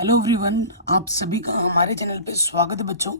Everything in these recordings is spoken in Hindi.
हेलो एवरीवन, आप सभी का हमारे चैनल पे स्वागत है बच्चों।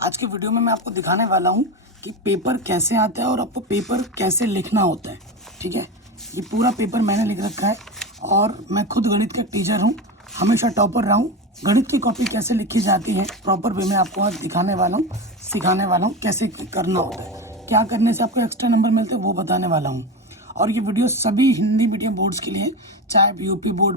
आज के वीडियो में मैं आपको दिखाने वाला हूँ कि पेपर कैसे आता है और आपको पेपर कैसे लिखना होता है। ठीक है, ये पूरा पेपर मैंने लिख रखा है और मैं खुद गणित का टीचर हूँ, हमेशा टॉपर रहा हूँ। गणित की कॉपी कैसे लिखी जाती है प्रॉपर वे में आपको आज दिखाने वाला हूँ, सिखाने वाला हूँ कैसे करना होता है, क्या करने से आपको एक्स्ट्रा नंबर मिलते हैं वो बताने वाला हूँ। और ये वीडियो सभी हिंदी मीडियम बोर्ड्स के लिए, चाहे यूपी बोर्ड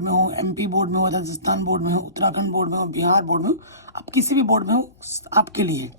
में हो, एमपी बोर्ड में हो, राजस्थान बोर्ड में हो, उत्तराखंड बोर्ड में हो, बिहार बोर्ड में हो, आप किसी भी बोर्ड में हो, आपके लिए।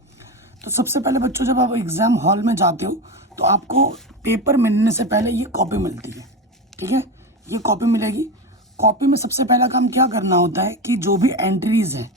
तो सबसे पहले बच्चों, जब आप एग्ज़ाम हॉल में जाते हो तो आपको पेपर मिलने से पहले ये कॉपी मिलती है। ठीक है, ये कॉपी मिलेगी। कॉपी में सबसे पहला काम क्या करना होता है कि जो भी एंट्रीज है,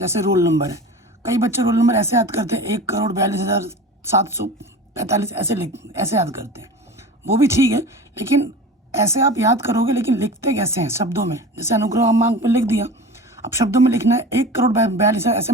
जैसे रोल नंबर है, कई बच्चे रोल नंबर ऐसे याद करते हैं 1,42,745 ऐसे याद करते हैं। वो भी ठीक है, लेकिन ऐसे आप याद करोगे, लेकिन लिखते कैसे हैं शब्दों में। जैसे अनुक्रमांक में लिख दिया, अब शब्दों में लिखना है 1,42,000 ऐसे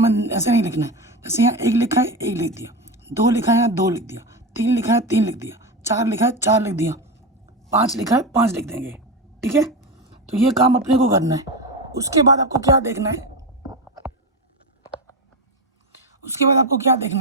नहीं लिखना है। जैसे यहाँ 1 लिखा है 1 लिख दिया, 2 लिखा है यहाँ 2 लिख दिया, 3 लिखा है 3 लिख दिया, 4 लिखा है 4 लिख दिया, 5 लिखा है 5 लिख देंगे। ठीक है, तो ये काम अपने को करना है। उसके बाद आपको क्या देखना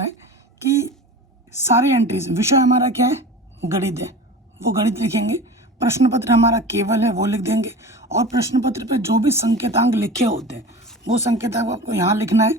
है, कि सारी एंट्रीज, विषय हमारा क्या है, गणित है, वो गणित लिखेंगे। प्रश्न पत्र हमारा केवल है, वो लिख देंगे। और प्रश्न पत्र पे जो भी संकेतांक लिखे होते हैं वो संकेतांक आपको यहाँ लिखना है।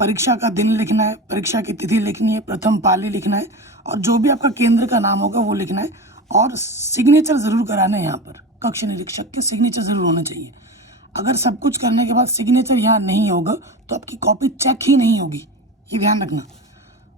परीक्षा का दिन लिखना है, परीक्षा की तिथि लिखनी है, प्रथम पाली लिखना है, और जो भी आपका केंद्र का नाम होगा वो लिखना है। और सिग्नेचर ज़रूर कराना है, यहाँ पर कक्ष निरीक्षक के सिग्नेचर ज़रूर होने चाहिए। अगर सब कुछ करने के बाद सिग्नेचर यहाँ नहीं होगा तो आपकी कॉपी चेक ही नहीं होगी, ये ध्यान रखना।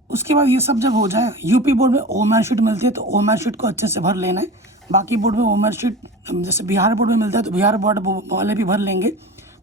उसके बाद ये सब जब हो जाए, यूपी बोर्ड में ओमआर शीट मिलती है तो ओमआर शीट को अच्छे से भर लेना है। बाकी बोर्ड में ओमआर शीट, जैसे बिहार बोर्ड में मिलता है तो बिहार बोर्ड वाले भी भर लेंगे।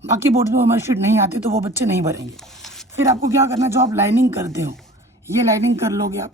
बाकी बोर्ड में ओमआर शीट नहीं आती तो वो बच्चे नहीं भरेंगे। फिर आपको क्या करना है, जो आप लाइनिंग करते हो ये लाइनिंग कर लोगे आप।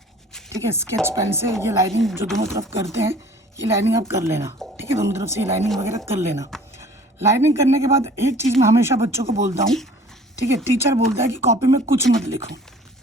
ठीक है, स्केच पेन से ये लाइनिंग जो दोनों तरफ करते हैं ये लाइनिंग आप कर लेना। ठीक है, दोनों तरफ से ये लाइनिंग वगैरह कर लेना। लाइनिंग करने के बाद एक चीज़ मैं हमेशा बच्चों को बोलता हूँ, ठीक है, टीचर बोलता है कि कॉपी में कुछ मत लिखो,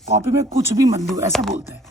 कॉपी में कुछ भी मत दो, ऐसा बोलता है।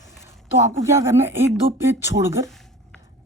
तो आपको क्या करना है, 1-2 पेज छोड़कर,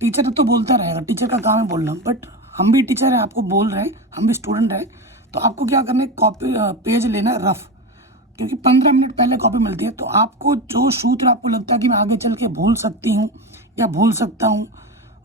टीचर तो बोलता रहेगा, टीचर का काम है बोलना, बट हम भी टीचर हैं, आपको बोल रहे हैं, हम भी स्टूडेंट हैं, तो आपको क्या करना है, कॉपी पेज लेना है रफ, क्योंकि 15 मिनट पहले कॉपी मिलती है। तो आपको जो सूत्र आपको लगता है कि मैं आगे चल के भूल सकती हूँ या भूल सकता हूँ,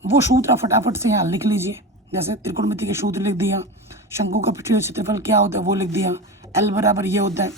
वो सूत्र फटाफट से यहाँ लिख लीजिए। जैसे त्रिकोणमिति के सूत्र लिख दिया, शंकु का पृष्ठीय क्षेत्रफल क्या होता है वो लिख दिया, L बराबर ये होता है।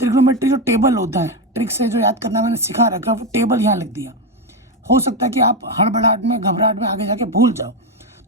त्रिकोणमिति जो टेबल होता है, ट्रिक से जो याद करना मैंने सिखा रखा, वो टेबल यहाँ लिख दिया। हो सकता है कि आप हड़बड़ाहट में, घबराहट में आगे जाके भूल जाओ,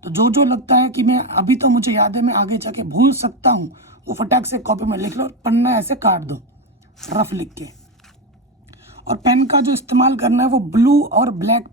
तो जो जो लगता है कि मैं अभी तो मुझे याद है मैं आगे जाके भूल सकता हूँ, वो फटाक से कॉपी में लिख लो, पन्ना ऐसे काट दो रफ लिख के। और पेन का जो इस्तेमाल करना है वो ब्लू और ब्लैक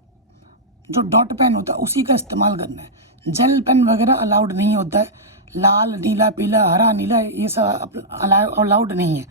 जो डॉट पेन होता है उसी का इस्तेमाल करना है। जेल पेन वगैरह अलाउड नहीं होता है, लाल, नीला, पीला, हरा, नीला, ये सब अलाउड नहीं है।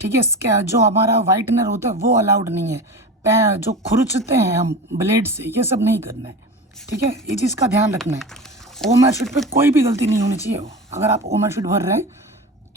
ठीक है, इसका जो हमारा वाइटनर होता है वो अलाउड नहीं है। जो खुरचते हैं हम ब्लेड से, ये सब नहीं करना है। ठीक है, ये चीज़ का ध्यान रखना है। ओमआर शीट पे कोई भी गलती नहीं होनी चाहिए। अगर आप ओमआर शीट भर रहे हैं,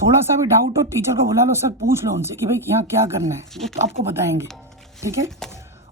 थोड़ा सा भी डाउट हो टीचर को बुला लो, सर पूछ लो उनसे कि भाई यहाँ क्या करना है, वो तो आपको बताएंगे। ठीक है,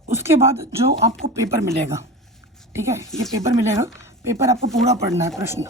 उसके बाद जो आपको पेपर मिलेगा, ठीक है, ये पेपर मिलेगा, पेपर आपको पूरा पढ़ना है, प्रश्न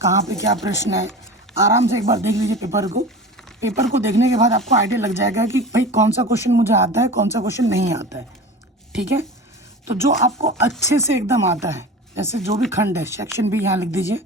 कहाँ पे क्या प्रश्न है, आराम से एक बार देख लीजिए पेपर को। पेपर को देखने के बाद आपको आइडिया लग जाएगा कि भाई कौन सा क्वेश्चन मुझे आता है, कौन सा क्वेश्चन नहीं आता है। ठीक है, तो जो आपको अच्छे से एकदम आता है, जैसे जो भी खंड है, सेक्शन भी यहाँ लिख दीजिए,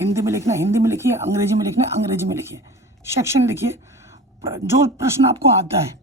हिंदी में लिखना हिंदी में लिखिए, अंग्रेजी में लिखना अंग्रेजी में लिखिए, सेक्शन लिखिए। जो प्रश्न आपको आता है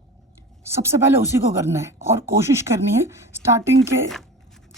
सबसे पहले उसी को करना है, और कोशिश करनी है स्टार्टिंग पे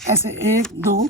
ऐसे 1, 2,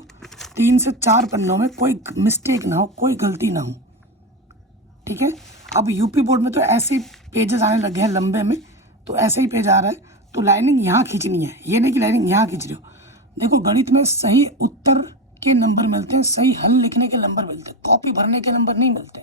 3 से 4 पन्नों में कोई मिस्टेक ना हो, कोई गलती ना हो। ठीक है, अब यूपी बोर्ड में तो ऐसे पेजेस आने लगे हैं लंबे में, तो ऐसे ही पेज आ रहा है, तो लाइनिंग यहाँ खींचनी है, ये नहीं कि लाइनिंग यहाँ खींच रहे हो। देखो, गणित में सही उत्तर के नंबर मिलते हैं, सही हल लिखने के नंबर मिलते हैं, कॉपी भरने के नंबर नहीं मिलते।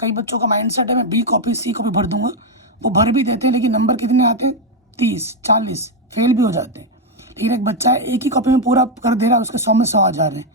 कई बच्चों का माइंडसेट है मैं B कॉपी C कॉपी भर दूंगा, वो भर भी देते हैं, लेकिन नंबर कितने आते हैं, 30, 40, फेल भी हो जाते हैं। लेकिन एक बच्चा है एक ही कॉपी में पूरा कर दे रहा है, उसके 100 में 100 आ जा रहे हैं।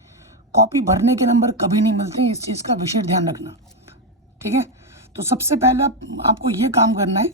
कॉपी भरने के नंबर कभी नहीं मिलते हैं, इस चीज़ का विशेष ध्यान रखना। ठीक है, तो सबसे पहले आपको ये काम करना है।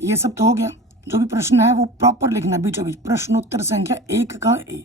ये सब तो हो गया, जो भी प्रश्न है वो प्रॉपर लिखना है, बीचों बीच प्रश्नोत्तर संख्या 1 का A।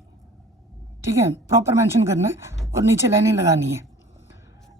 ठीक है, प्रॉपर मेंशन करना है और नीचे लाइनिंग लगानी है।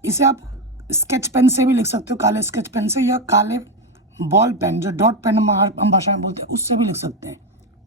इसे आप स्केच पेन से भी लिख सकते हो, काले स्केच पेन से, या काले बॉल पेन जो डॉट पेन हम भाषा में बोलते हैं उससे भी लिख सकते हैं।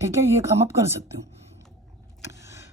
ठीक है, ये काम आप कर सकते हो।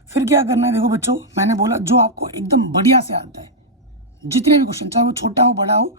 फिर क्या करना है, देखो बच्चों, मैंने बोला जो आपको एकदम बढ़िया से आता है, जितने भी क्वेश्चन चाहे वो छोटा हो बड़ा हो,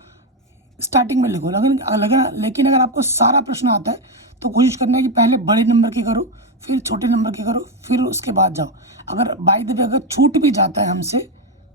स्टार्टिंग में लिखो। लेकिन अगर आपको सारा प्रश्न आता है तो कोशिश करना है कि पहले बड़े नंबर के करो, फिर छोटे नंबर के करो, फिर उसके बाद जाओ। अगर बाय द वे अगर छूट भी जाता है हमसे,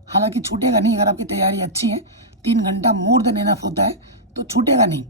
हालांकि छूटेगा नहीं, अगर आपकी तैयारी अच्छी है, 3 घंटा मोर देन इनफ होता है तो छूटेगा नहीं।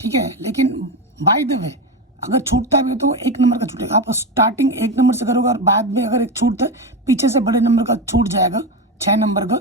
ठीक है, लेकिन बाय द वे अगर छूटता भी तो 1 नंबर का छूटेगा। आप स्टार्टिंग 1 नंबर से करोगे और बाद में अगर एक छूटता है, पीछे से बड़े नंबर का छूट जाएगा 6 नंबर का,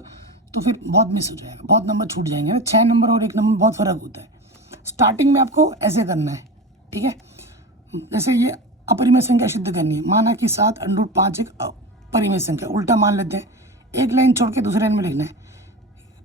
तो फिर बहुत मिस हो जाएगा, बहुत नंबर छूट जाएंगे ना। 6 नंबर और 1 नंबर में बहुत फ़र्क होता है। स्टार्टिंग में आपको ऐसे करना है। ठीक है, जैसे ये अपरिमेय संख्या सिद्ध करनी है, माना कि 7√5 एक परिमेय संख्या, उल्टा मान लेते हैं, एक लाइन छोड़ के दूसरे लाइन में लिखना है।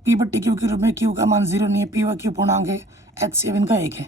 पी बट्टी क्यू के रूप में क्यू का मान 0 नहीं है, पी व क्यू पूर्णांक है, H7 का 1 है।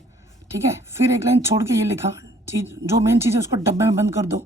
ठीक है, फिर एक लाइन छोड़ के ये लिखा, चीज जो मेन चीज़ है उसको डब्बे में बंद कर दो।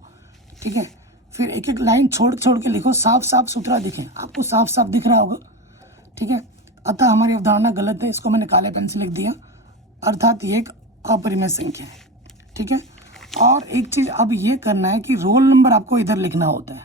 ठीक है, फिर एक एक लाइन छोड़ के लिखो, साफ साफ सुथरा दिखे, आपको साफ साफ दिख रहा होगा। ठीक है, अतः हमारी अवधारणा गलत है, इसको मैंने काले पेन से लिख दिया, अर्थात ये एक अपरिमेय संख्या है। ठीक है, और एक चीज़ अब ये करना है कि रोल नंबर आपको इधर लिखना होता है,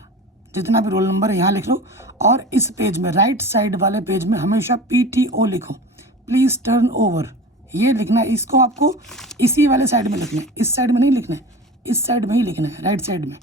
जितना भी रोल नंबर है यहाँ लिख लो, और इस पेज में राइट साइड वाले पेज में हमेशा PTO लिखो, प्लीज़ टर्न ओवर, ये लिखना है। इसको आपको इसी वाले साइड में लिखना है, इस साइड में नहीं लिखना है, इस साइड में ही लिखना है, राइट साइड में।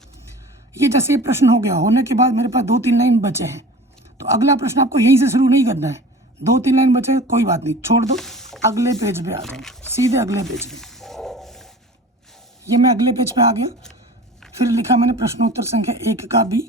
ये जैसे ये प्रश्न हो गया, होने के बाद मेरे पास 2-3 लाइन बचे हैं, तो अगला प्रश्न आपको यहीं से शुरू नहीं करना है। 2-3 लाइन बचे, कोई बात नहीं, छोड़ दो, अगले पेज पे आ जाओ, सीधे अगले पेज पे। ये मैं अगले पेज पे आ गया, फिर लिखा मैंने प्रश्नोत्तर संख्या 1 का B।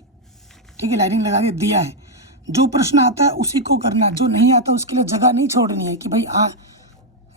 ठीक है, लाइनिंग लगा दिया है। जो प्रश्न आता है उसी को करना है, जो नहीं आता उसके लिए जगह नहीं छोड़नी है कि भाई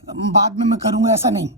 बाद में मैं करूँगा, ऐसा नहीं।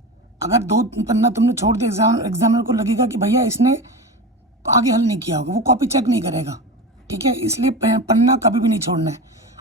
अगर 2 पन्ना तुमने छोड़ दिया, एग्जामिनर को लगेगा कि भैया इसने आगे हल नहीं किया होगा, वो कॉपी चेक नहीं करेगा। ठीक है, इसलिए पन्ना कभी भी नहीं छोड़ना है।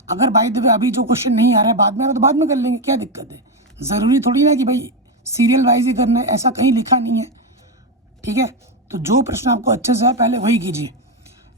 अगर बाय द वे अभी जो क्वेश्चन नहीं आ रहा है बाद में आ रहा है तो बाद में कर लेंगे, क्या दिक्कत है। ज़रूरी थोड़ी ना कि भाई सीरियल वाइज ही करना है, ऐसा कहीं लिखा नहीं है। ठीक है, तो जो प्रश्न आपको अच्छे से है पहले वही कीजिए।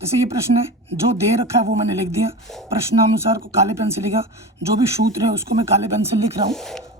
जैसे ये प्रश्न है, जो दे रखा है वो मैंने लिख दिया, प्रश्नानुसार को काले पेन से लिखा, जो भी सूत्र है उसको मैं काले पेन से लिख रहा हूँ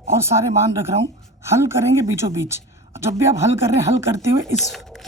और सारे मान रख रहा हूँ। हल करेंगे बीचों बीच, जब भी आप हल कर रहे हैं, हल करते हुए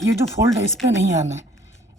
ये जो फोल्ड है इस पर नहीं आना है,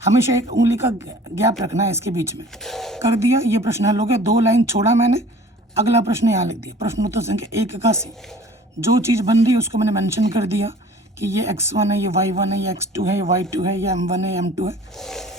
हमेशा एक उंगली का गैप रखना है इसके बीच में। कर दिया, ये प्रश्न हल हो गया। 2 लाइन छोड़ा मैंने, अगला प्रश्न यहाँ लिख दिया, प्रश्नोत्तर संख्या 1 का C। जो चीज़ बन रही है उसको मैंने मेंशन कर दिया कि ये x1 है, ये y1 है, ये x2 है, ये y2 है, ये m1 है, m2 है।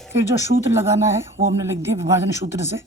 फिर जो सूत्र लगाना है वो हमने लिख दिया विभाजन सूत्र से,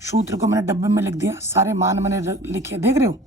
सूत्र को मैंने डब्बे में लिख दिया, सारे मान मैंने लिखे, देख रहे हो।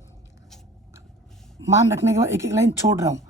मान रखने के बाद एक एक लाइन छोड़ रहा हूँ।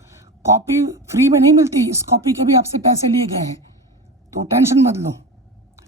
कॉपी फ्री में नहीं मिलती, इस कॉपी के भी आपसे पैसे लिए गए हैं, तो टेंशन मत लो।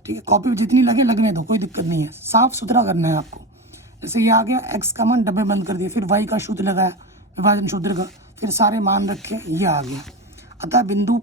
ठीक है, कॉपी जितनी लगे लगने दो, कोई दिक्कत नहीं है, साफ सुथरा करना है आपको। जैसे ये आ गया, x का मान डब्बे बंद कर दिया, फिर y का सूत्र लगाया विभाजन सूत्र का, फिर सारे मान रखे, ये आ गया, अतः बिंदु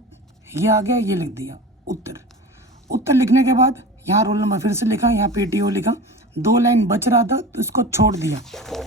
ये आ गया, ये लिख दिया उत्तर। उत्तर लिखने के बाद यहाँ रोल नंबर फिर से लिखा, यहाँ PTO लिखा। 2 लाइन बच रहा था तो इसको छोड़ दिया,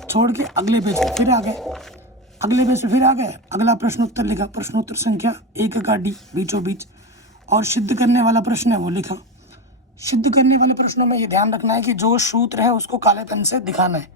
छोड़ के अगले पेज पे फिर आ गए, अगले पेज पे फिर आ गए, अगला प्रश्नोत्तर लिखा, प्रश्नोत्तर संख्या 1 का D बीचों बीच, और सिद्ध करने वाला प्रश्न है वो लिखा। सिद्ध करने वाले प्रश्नों में ये ध्यान रखना है कि जो सूत्र है उसको काले पेन से दिखाना है।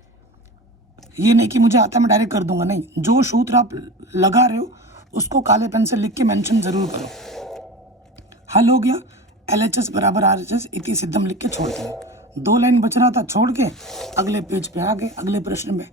ये नहीं कि मुझे आता है मैं डायरेक्ट कर दूंगा, नहीं, जो सूत्र आप लगा रहे हो उसको काले पेन से लिख के मेंशन जरूर करो। हल हो गया, LHS बराबर RHS इति सिद्धम लिख के छोड़ दिया। 2 लाइन बच रहा था, छोड़ के अगले पेज पे आ गए, अगले प्रश्न में।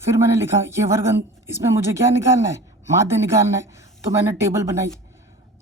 फिर मैंने लिखा ये वर्ग, इसमें मुझे क्या निकालना है, माध्य निकालना है, तो मैंने टेबल बनाई,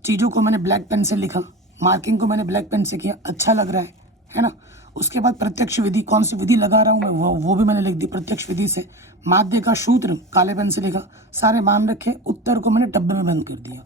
चीज़ों को मैंने ब्लैक पेन से लिखा, मार्किंग को मैंने ब्लैक पेन से किया, अच्छा लग रहा है ना। उसके बाद प्रत्यक्ष विधि, कौन सी विधि लगा रहा हूँ मैं वो भी मैंने लिख दी प्रत्यक्ष विधि से। माध्य का सूत्र काले पेन से लिखा, सारे मान रखे, उत्तर को मैंने डब्बे में बंद कर दिया।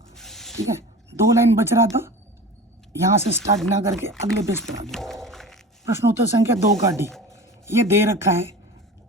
ठीक है, 2 लाइन बच रहा था, यहाँ से स्टार्ट ना करके अगले पेज पर आ गया। प्रश्नोत्तर संख्या 2 का D, ये दे रखा है।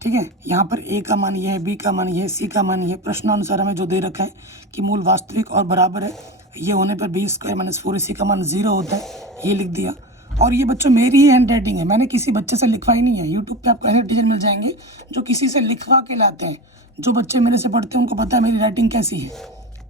ठीक है, यहाँ पर A का मान ये है, B का मान ये है, C का मान ये है। प्रश्नानुसार हमें जो दे रखा है कि मूल वास्तविक और बराबर है, ये होने पर B² - 4AC का मान 0 होता है, ये लिख दिया। और ये बच्चों मेरी ही हैंड राइटिंग है, मैंने किसी बच्चे से लिखवाई नहीं है। यूट्यूब पे आपको ऐसे टीचर मिल जाएंगे जो किसी से लिखवा के लाते हैं। जो बच्चे मेरे से पढ़ते हैं उनको पता है मेरी राइटिंग कैसी है।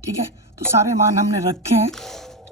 ठीक है, तो सारे मान हमने रखे हैं।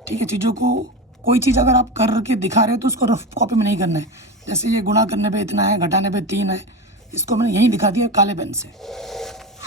ठीक है, चीज़ों को कोई चीज़ अगर आप करके दिखा रहे हो तो उसको रफ कॉपी में नहीं करना है। जैसे ये गुणा करने पे इतना है, घटाने पे 3 है, इसको मैंने यहीं दिखा दिया काले पेन से,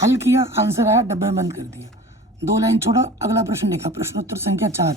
हल किया, आंसर आया, डब्बे में बंद कर दिया, 2 लाइन छोड़ा, अगला प्रश्न लिखा, प्रश्नोत्तर संख्या 4,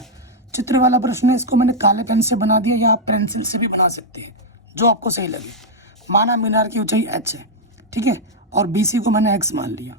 चित्र वाला प्रश्न है, इसको मैंने काले पेन से बना दिया या आप पेंसिल से भी बना सकते हैं, जो आपको सही लगे। माना मीनार की ऊंचाई h है, ठीक है, और BC को मैंने x मान लिया,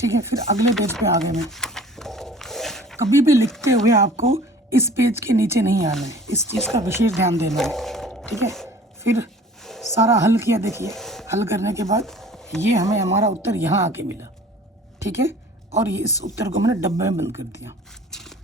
ठीक है। फिर अगले पेज पे आ गए मैं। कभी भी लिखते हुए आपको इस पेज के नीचे नहीं आना है, इस चीज़ का विशेष ध्यान देना है, ठीक है। फिर सारा हल किया, देखिए हल करने के बाद ये हमें हमारा उत्तर यहाँ आके मिला, ठीक है, और ये इस उत्तर को मैंने डब्बे में बंद कर दिया।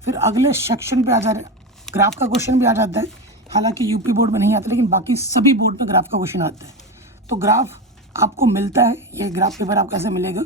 फिर अगले सेक्शन पे आ जा रहे, ग्राफ का क्वेश्चन भी आ जाता है, हालांकि यूपी बोर्ड में नहीं आता, लेकिन बाकी सभी बोर्ड में ग्राफ का क्वेश्चन आता है। तो ग्राफ आपको मिलता है, ये ग्राफ पेपर आपको कैसे मिलेगा,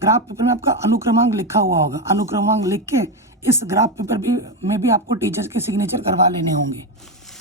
ग्राफ पेपर में आपका अनुक्रमांक लिखा हुआ होगा, अनुक्रमांक लिख के इस ग्राफ पेपर में भी आपको टीचर्स के सिग्नेचर करवा लेने होंगे,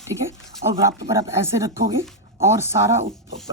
ठीक है। और ग्राफ पेपर आप ऐसे रखोगे और सारा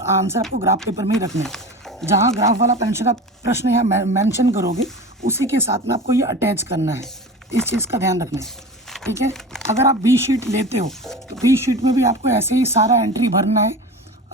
आंसर आपको ग्राफ पेपर में ही रखना है। जहाँ ग्राफ वाला प्रश्न यहाँ मेंशन करोगे उसी के साथ में आपको ये अटैच करना है, इस चीज़ का ध्यान रखना है, ठीक है। अगर आप बी शीट लेते हो तो बी शीट में भी आपको ऐसे ही सारा एंट्री भरना है,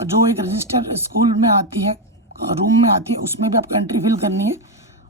जो एक रजिस्टर स्कूल में आती है, रूम में आती है, उसमें भी आपको एंट्री फिल करनी है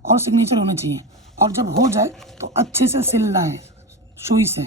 और सिग्नेचर होने चाहिए। और जब हो जाए तो अच्छे से सिलना है सुई से,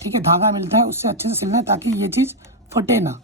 ठीक है, धागा मिलता है उससे अच्छे से सिलना है ताकि ये चीज़ फटे ना।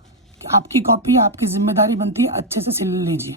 आपकी कॉपी, आपकी जिम्मेदारी बनती है अच्छे से सिल लीजिए।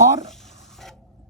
और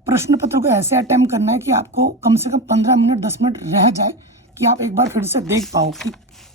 प्रश्न पत्र को ऐसे अटेम्प्ट करना है कि आपको कम से कम 15 मिनट 10 मिनट रह जाए कि आप एक बार फिर से देख पाओ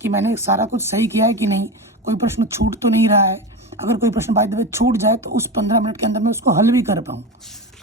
कि मैंने सारा कुछ सही किया है कि नहीं, कोई प्रश्न छूट तो नहीं रहा है। अगर कोई प्रश्न बाय द वे छूट जाए तो उस 15 मिनट के अंदर मैं उसको हल भी कर पाऊँ,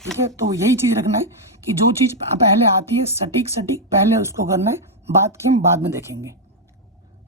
ठीक है। तो यही चीज़ रखना है कि जो चीज़ पहले आती है सटीक पहले उसको करना है, बात की हम बाद में देखेंगे।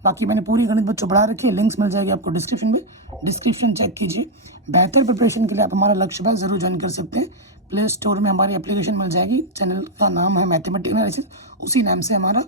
बाकी मैंने पूरी गणित बच्चों पढ़ा रखी है, लिंक्स मिल जाएगी आपको डिस्क्रिप्शन में, डिस्क्रिप्शन चेक कीजिए। बेहतर प्रिपरेशन के लिए आप हमारा लक्ष्य बाय ज़रूर ज्वाइन कर सकते हैं। प्ले स्टोर में हमारी एप्लीकेशन मिल जाएगी, चैनल का नाम है मैथमेटिक एनालिसिस, उसी नाम से हमारा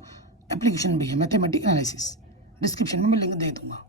एप्लीकेशन भी है मैथमेटिक एनालिसिस। डिस्क्रिप्शन में मैं लिंक दे दूँगा।